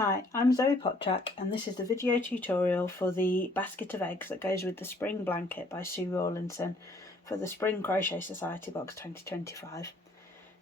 Hi, I'm Zoe Poptrack and this is the video tutorial for the basket of eggs that goes with the spring blanket by Sue Rawlinson for the Spring Crochet Society box 2025.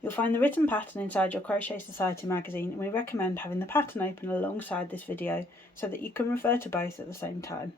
You'll find the written pattern inside your Crochet Society magazine, and we recommend having the pattern open alongside this video so that you can refer to both at the same time.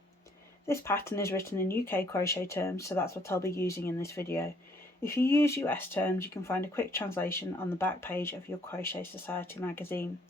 This pattern is written in UK crochet terms, so that's what I'll be using in this video. If you use US terms, you can find a quick translation on the back page of your Crochet Society magazine.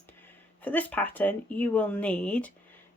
For this pattern, you will need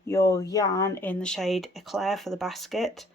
your yarn in the shade Eclair for the basket,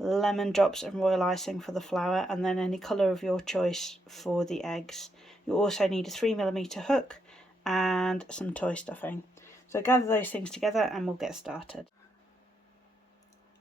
lemon drops and royal icing for the flower, and then any colour of your choice for the eggs. You also need a 3mm hook and some toy stuffing. So gather those things together and we'll get started.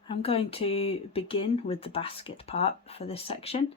I'm going to begin with the basket part for this section,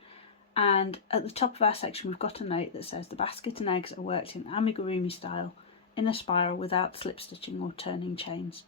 and at the top of our section we've got a note that says the basket and eggs are worked in amigurumi style in a spiral without slip stitching or turning chains,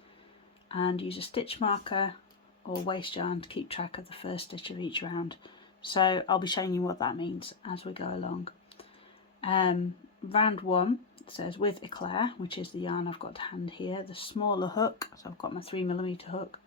and use a stitch marker or waste yarn to keep track of the first stitch of each round. So I'll be showing you what that means as we go along. Round 1 says with Eclair, which is the yarn I've got to hand here, the smaller hook, so I've got my 3mm hook.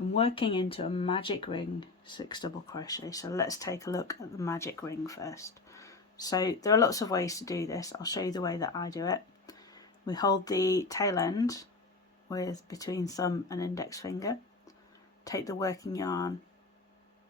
I'm working into a magic ring 6 double crochet. So let's take a look at the magic ring first. So there are lots of ways to do this. I'll show you the way that I do it. We hold the tail end with between thumb and index finger, take the working yarn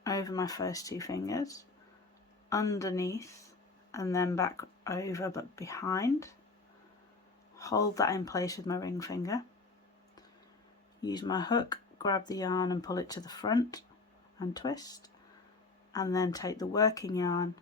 over my first 2 fingers, underneath and then back over but behind, hold that in place with my ring finger, use my hook, grab the yarn and pull it to the front and twist, and then take the working yarn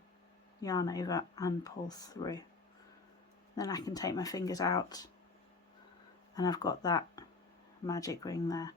over and pull through. Then I can take my fingers out and I've got that magic ring there.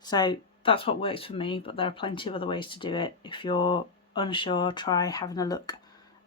So that's what works for me, but there are plenty of other ways to do it. If you're unsure, try having a look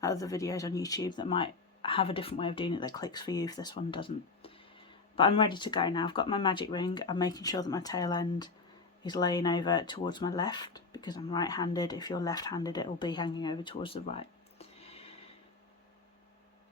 at other videos on YouTube that might have a different way of doing it that clicks for you if this one doesn't. But I'm ready to go now. I've got my magic ring. I'm making sure that my tail end is laying over towards my left because I'm right-handed. If you're left-handed, it will be hanging over towards the right.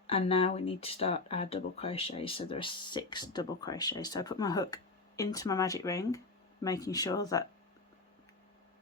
And now we need to start our double crochets. So there are 6 double crochets. So I put my hook into my magic ring, making sure that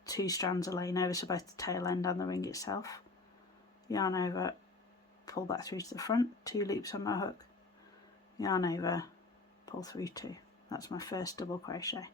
2 strands are laying over, so both the tail end and the ring itself. Yarn over, pull back through to the front, 2 loops on my hook, yarn over, pull through 2. That's my first double crochet.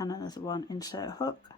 And another one, insert hook,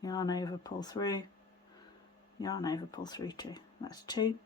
yarn over, pull through, yarn over, pull through 2. That's 2,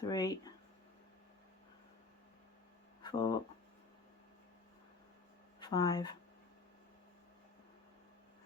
3, 4, 5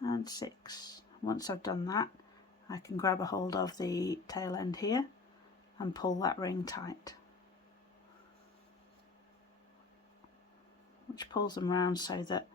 and 6. Once I've done that, I can grab a hold of the tail end here and pull that ring tight, which pulls them round so that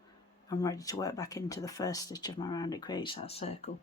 I'm ready to work back into the first stitch of my round. It creates that circle.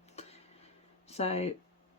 So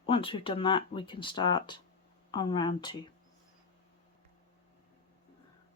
once we've done that, we can start on round 2.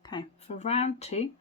Okay, for round 2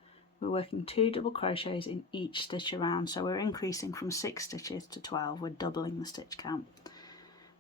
we're working 2 double crochets in each stitch around, so we're increasing from 6 stitches to 12. We're doubling the stitch count.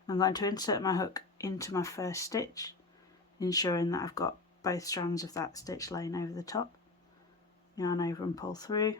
I'm going to insert my hook into my first stitch, ensuring that I've got both strands of that stitch laying over the top. Yarn over and pull through,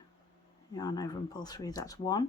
yarn over and pull through, that's 1,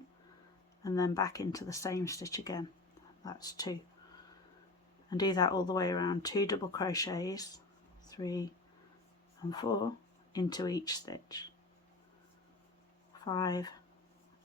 and then back into the same stitch again, that's 2. And do that all the way around, 2 double crochets, 3 and 4 into each stitch, 5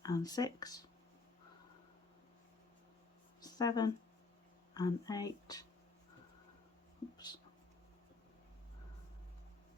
and 6, 7 and 8,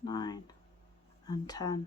9 and 10,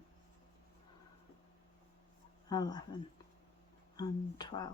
11 and 12.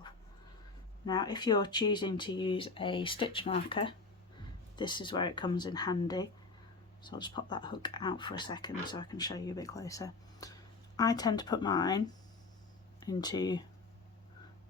Now if you're choosing to use a stitch marker, this is where it comes in handy. So I'll just pop that hook out for a second so I can show you a bit closer. I tend to put mine into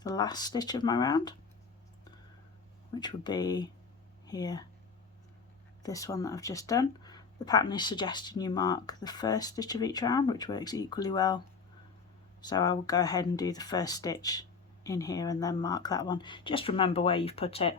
the last stitch of my round, which would be here, this one that I've just done. The pattern is suggesting you mark the first stitch of each round, which works equally well. So I will go ahead and do the first stitch in here and then mark that one. Just remember where you've put it,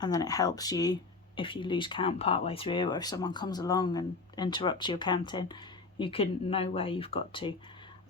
and then it helps you if you lose count part way through, or if someone comes along and interrupts your counting, you can know where you've got to.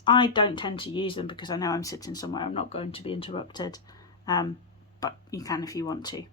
I don't tend to use them because I know I'm sitting somewhere I'm not going to be interrupted, but you can if you want to.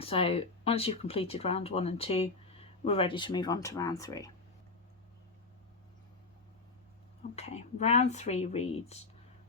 So once you've completed rounds 1 and 2, we're ready to move on to round 3. Okay, round 3 reads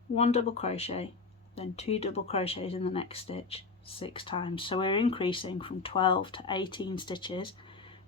1 double crochet, then 2 double crochets in the next stitch 6 times. So we're increasing from 12 to 18 stitches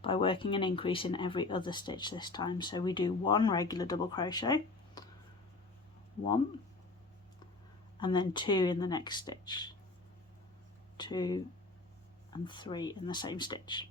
by working an increase in every other stitch this time. So we do 1 regular double crochet, 1, and then 2 in the next stitch, 2 and 3 in the same stitch,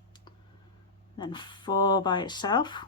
then 4 by itself,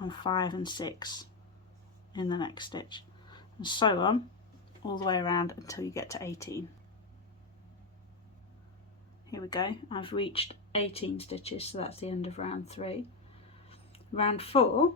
and 5 and 6 in the next stitch, and so on all the way around until you get to 18. Here we go, I've reached 18 stitches, so that's the end of round 3. Round 4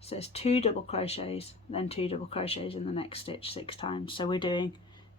says 2 double crochets, then 2 double crochets in the next stitch 6 times. So we're doing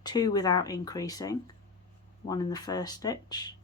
2 without increasing, 1 in the first stitch,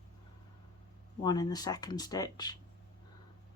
1 in the second stitch,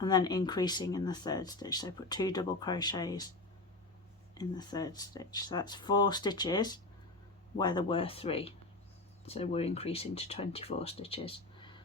and then increasing in the third stitch. So put 2 double crochets in the third stitch. So that's 4 stitches where there were 3. So we're increasing to 24 stitches.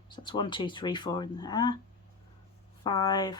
So that's 1, 2, 3, 4 in there, 5,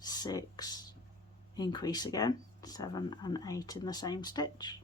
6, increase again, 7 and 8 in the same stitch,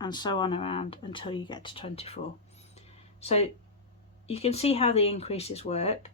and so on around until you get to 24. So you can see how the increases work.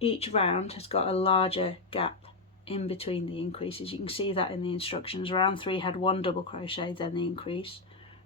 Each round has got a larger gap in between the increases. You can see that in the instructions. Round 3 had 1 double crochet, then the increase.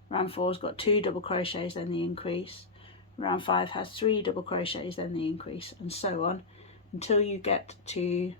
Round 4's got 2 double crochets, then the increase. Round 5 has 3 double crochets, then the increase, and so on until you get to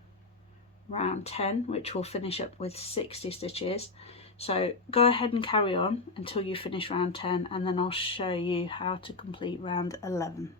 round 10, which will finish up with 60 stitches. So go ahead and carry on until you finish round 10, and then I'll show you how to complete round 11.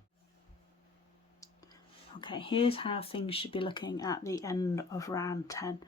Okay, here's how things should be looking at the end of round 10.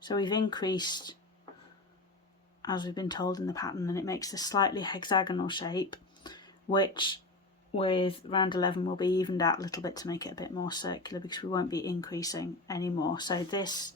So we've increased as we've been told in the pattern, and it makes a slightly hexagonal shape, which with round 11 will be evened out a little bit to make it a bit more circular because we won't be increasing anymore. So this,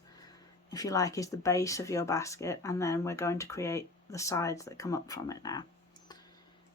if you like, is the base of your basket, and then we're going to create the sides that come up from it now.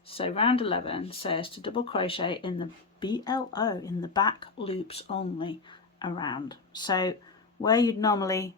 So round 11 says to double crochet in the BLO, in the back loops only, around. So where you'd normally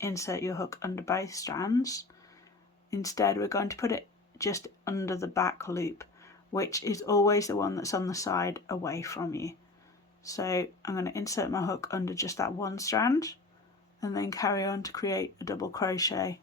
insert your hook under both strands, instead we're going to put it just under the back loop, which is always the one that's on the side away from you. So I'm going to insert my hook under just that one strand and then carry on to create a double crochet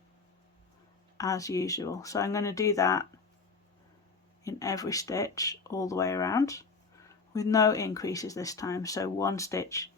as usual. So I'm going to do that in every stitch all the way around with no increases this time, so 1 stitch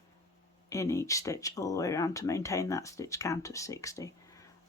in each stitch all the way around to maintain that stitch count of 60.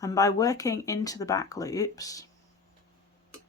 And by working into the back loops,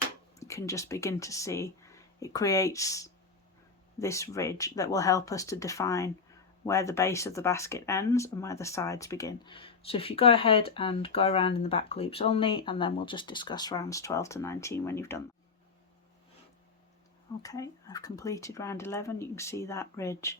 you can just begin to see it creates this ridge that will help us to define where the base of the basket ends and where the sides begin. So if you go ahead and go around in the back loops only, and then we'll just discuss rounds 12 to 19 when you've done that. Okay, I've completed round 11. You can see that ridge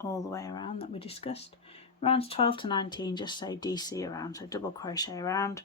all the way around that we discussed. Rounds 12 to 19 just say DC around, so double crochet around,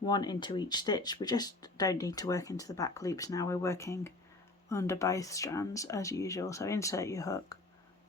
1 into each stitch. We just don't need to work into the back loops now, we're working under both strands as usual. So insert your hook,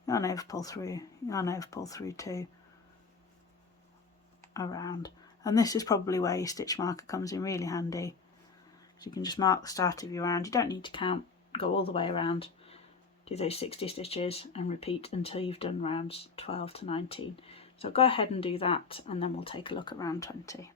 yarn over, pull through, yarn over, pull through 2, around. And this is probably where your stitch marker comes in really handy. So you can just mark the start of your round, you don't need to count, go all the way around, do those 60 stitches and repeat until you've done rounds 12 to 19. So go ahead and do that, and then we'll take a look at round 20.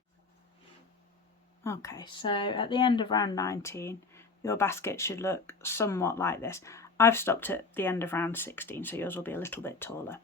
Okay, so at the end of round 19, your basket should look somewhat like this. I've stopped at the end of round 16, so yours will be a little bit taller,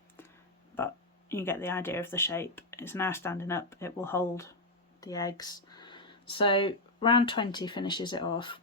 but you get the idea of the shape. It's now standing up, it will hold the eggs. So round 20 finishes it off.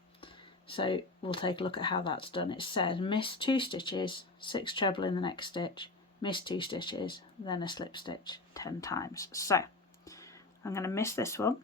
So we'll take a look at how that's done. It says miss 2 stitches, 6 treble in the next stitch, miss 2 stitches, then a slip stitch 10 times. So I'm going to miss this one,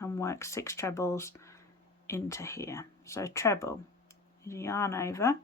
and work 6 trebles into here. So treble, yarn over,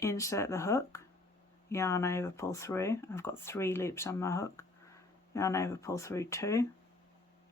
insert the hook, yarn over, pull through. I've got 3 loops on my hook. Yarn over, pull through 2,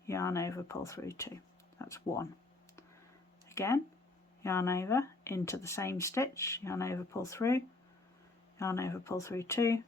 yarn over, pull through 2. That's 1. Again, yarn over into the same stitch, yarn over, pull through, yarn over, pull through 2,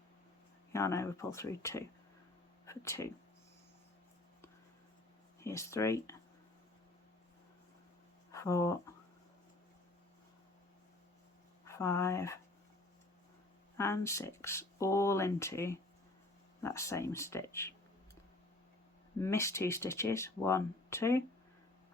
yarn over, pull through 2 for 2. Here's 3, 4, 5 and 6, all into that same stitch. Miss 2 stitches, 1, 2,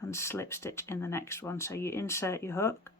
and slip stitch in the next one. So you insert your hook,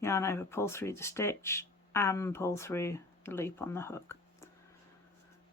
yarn over, pull through the stitch and pull through the loop on the hook,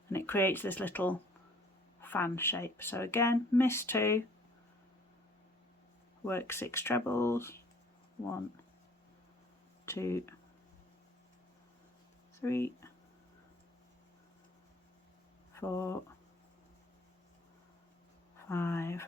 and it creates this little fan shape. So again, miss 2, work 6 trebles, 1, 2, 3, 4, 5,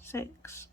6,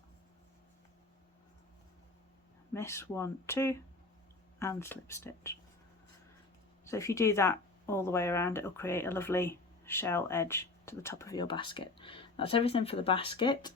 miss 1, 2 and slip stitch. So if you do that all the way around, it'll create a lovely shell edge to the top of your basket. That's everything for the basket.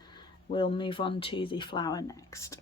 We'll move on to the flower next.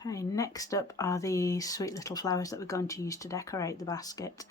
Okay, next up are these sweet little flowers that we're going to use to decorate the basket.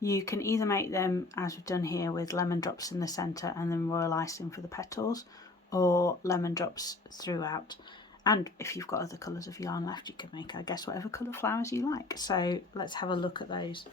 You can either make them as we've done here with lemon drops in the centre and then royal icing for the petals, or lemon drops throughout. And if you've got other colours of yarn left, you can make, I guess, whatever colour flowers you like. So let's have a look at those.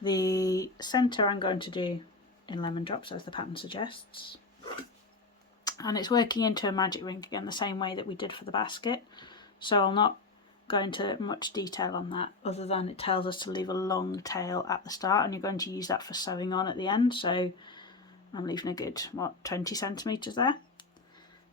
The centre I'm going to do in lemon drops, as the pattern suggests. And it's working into a magic ring again, the same way that we did for the basket. So I'll not go into much detail on that, other than it tells us to leave a long tail at the start, and you're going to use that for sewing on at the end. So I'm leaving a good, what, 20 centimetres there.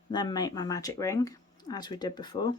Then make my magic ring as we did before,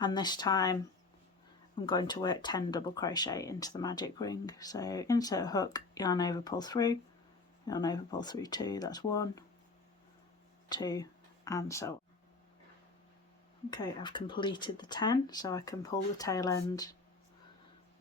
and this time I'm going to work 10 double crochet into the magic ring. So insert hook, yarn over, pull through, yarn over, pull through 2, that's 1, 2 and so on. Okay, I've completed the 10, so I can pull the tail end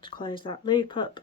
to close that loop up,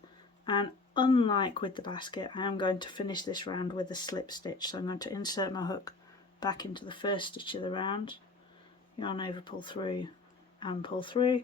and unlike with the basket, I am going to finish this round with a slip stitch. So I'm going to insert my hook back into the first stitch of the round, yarn over, pull through and pull through.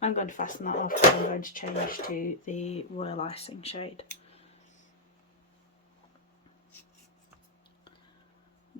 I'm going to fasten that off, and I'm going to change to the royal icing shade.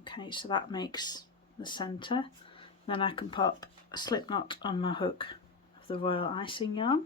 Okay, so that makes the centre. Then I can pop a slip knot on my hook of the royal icing yarn,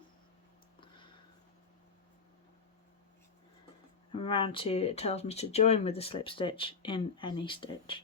and round 2 it tells me to join with the slip stitch in any stitch.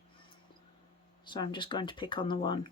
So I'm just going to pick on the one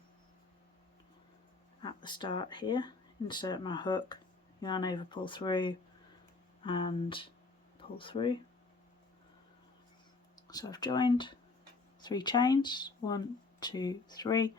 at the start here, insert my hook, yarn over, pull through and pull through. So I've joined 3 chains, 1, 2, 3,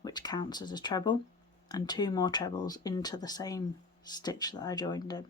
which counts as a treble, and 2 more trebles into the same stitch that I joined in.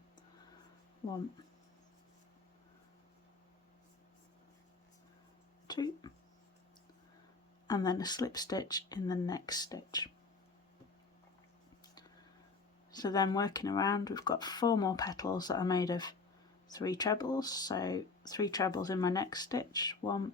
1, 2, and then a slip stitch in the next stitch. So then working around, we've got 4 more petals that are made of 3 trebles, so 3 trebles in my next stitch, 1,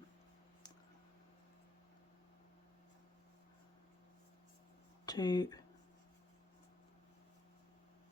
2,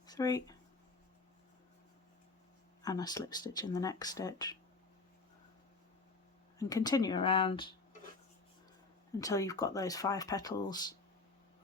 3, and a slip stitch in the next stitch, and continue around until you've got those 5 petals,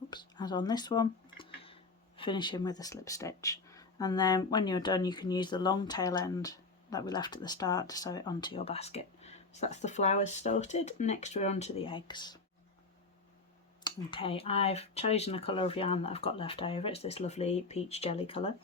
oops, as on this one, finishing with a slip stitch. And then when you're done, you can use the long tail end that we left at the start to sew it onto your basket. So that's the flowers sorted. Next we're on to the eggs. Okay, I've chosen a colour of yarn that I've got left over. It's this lovely peach jelly colour,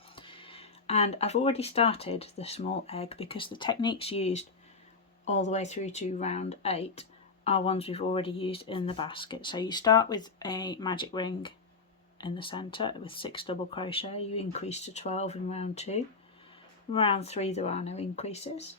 and I've already started the small egg because the techniques used all the way through to round 8 are ones we've already used in the basket. So you start with a magic ring in the centre with 6 double crochet, you increase to 12 in round 2, round 3 there are no increases,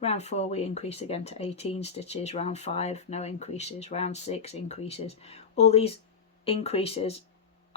round 4 we increase again to 18 stitches, round 5 no increases, round 6 increases. All these increases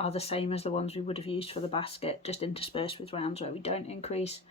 are the same as the ones we would have used for the basket, just interspersed with rounds where we don't increase.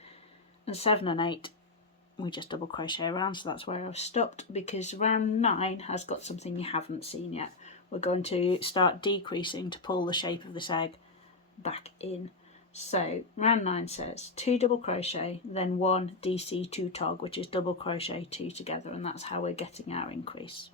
And 7 and 8 we just double crochet around, so that's where I've stopped, because round 9 has got something you haven't seen yet. We're going to start decreasing to pull the shape of this egg back in. So round 9 says 2 double crochet, then 1 DC 2 tog, which is double crochet 2 together, and that's how we're getting our increase.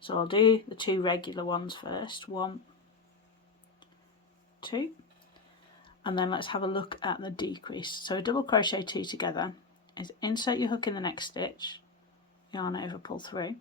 So I'll do the 2 regular ones first, 1, 2, and then let's have a look at the decrease. So a double crochet 2 together is insert your hook in the next stitch, yarn over, pull through,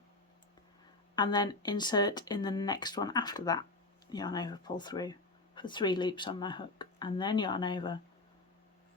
and then insert in the next one after that, yarn over, pull through for 3 loops on my hook, and then yarn over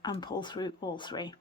and pull through all 3,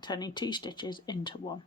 turning 2 stitches into 1.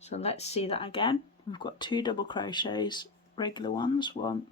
So let's see that again. We've got 2 double crochets, regular ones, 1,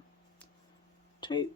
2,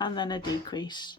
and then a decrease.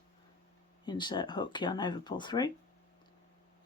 Insert hook, yarn over, pull through,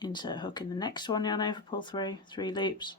insert hook in the next one, yarn over, pull through, 3 loops,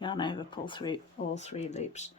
yarn over, pull through all 3 loops.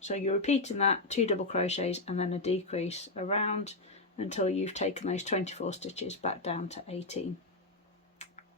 So you're repeating that, 2 double crochets and then a decrease around until you've taken those 24 stitches back down to 18.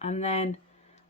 And then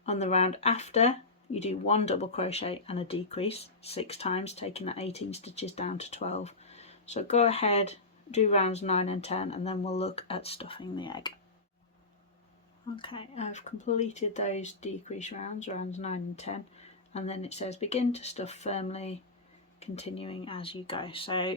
on the round after, you do 1 double crochet and a decrease 6 times, taking that 18 stitches down to 12. So go ahead, do rounds 9 and 10, and then we'll look at stuffing the egg. Okay, I've completed those decrease rounds, rounds 9 and 10, and then it says begin to stuff firmly, continuing as you go. So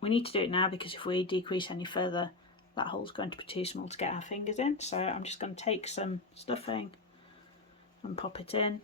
we need to do it now, because if we decrease any further, that hole's going to be too small to get our fingers in. So I'm just going to take some stuffing and pop it in,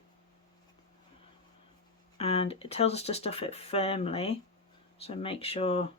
and it tells us to stuff it firmly, so make sure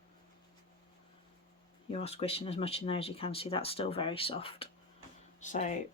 you're squishing as much in there as you can. See, that's still very soft, so I'll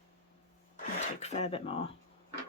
take a fair bit more and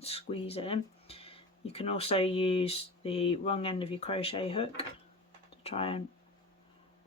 squeeze it in. You can also use the wrong end of your crochet hook to try and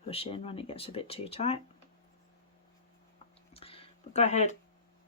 push in when it gets a bit too tight, but go ahead,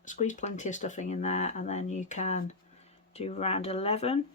squeeze plenty of stuffing in there, and then you can do round 11,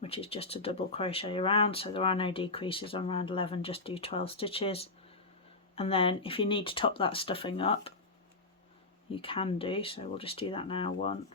which is just a double crochet around, so there are no decreases on round 11, just do 12 stitches. And then if you need to top that stuffing up, you can do, so we'll just do that now. 1,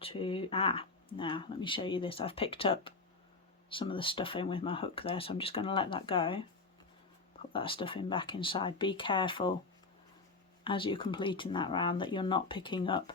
2, now let me show you this. I've picked up some of the stuffing with my hook there, so I'm just going to let that go, put that stuffing back inside. Be careful as you're completing that round that you're not picking up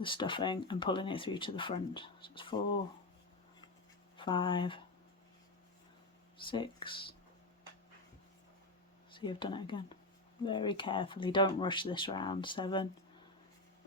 the stuffing and pulling it through to the front. So it's 4, 5, 6. See, I've done it again. Very carefully, don't rush this round. 7,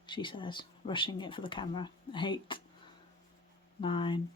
she says, rushing it for the camera. 8, 9,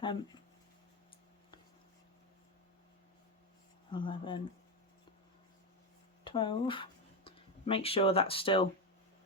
10, 11, 12. Make sure that's still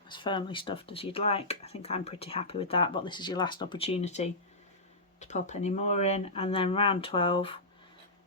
as firmly stuffed as you'd like. I think I'm pretty happy with that, but this is your last opportunity to pop any more in. And then round 12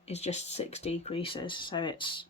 is just 6 decreases, so it's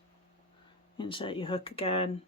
insert your hook again,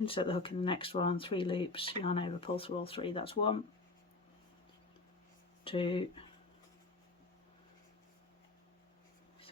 insert the hook in the next one, 3 loops, yarn over, pull through all 3. That's 1, 2,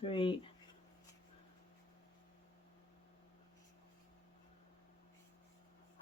3,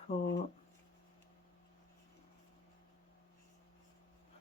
4,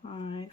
5,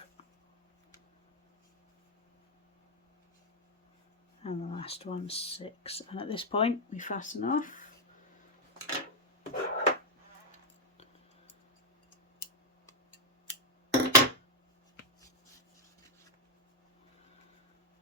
and the last one 6. And at this point we fasten off.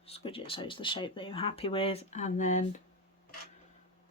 Squidge it so it's the shape that you're happy with, and then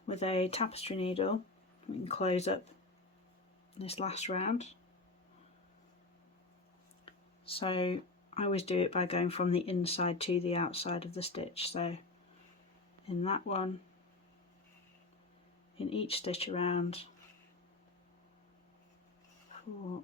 with a tapestry needle we can close up this last round. So I always do it by going from the inside to the outside of the stitch. So in that one, in each stitch around, 4,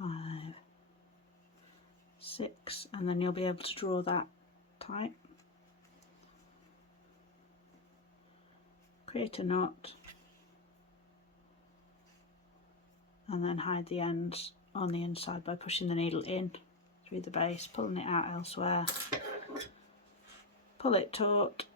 5, 6, and then you'll be able to draw that tight. Create a knot, and then hide the ends on the inside by pushing the needle in through the base, pulling it out elsewhere, pull it taut,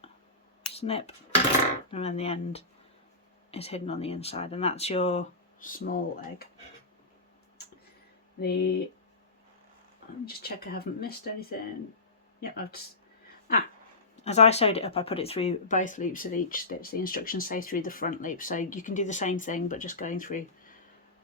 snip, and then the end is hidden on the inside, and that's your small egg. Let me just check I haven't missed anything. Yep, I've just, as I sewed it up, I put it through both loops of each stitch. The instructions say through the front loop, so you can do the same thing but just going through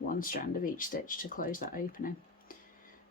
one strand of each stitch to close that opening.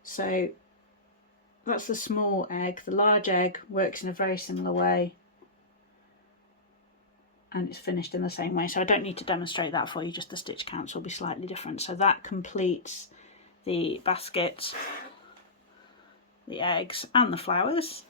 So that's the small egg. The large egg works in a very similar way and it's finished in the same way, so I don't need to demonstrate that for you, just the stitch counts will be slightly different. So that completes the basket, the eggs and the flowers.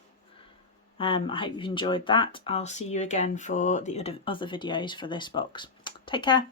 I hope you've enjoyed that. I'll see you again for the other videos for this box. Take care.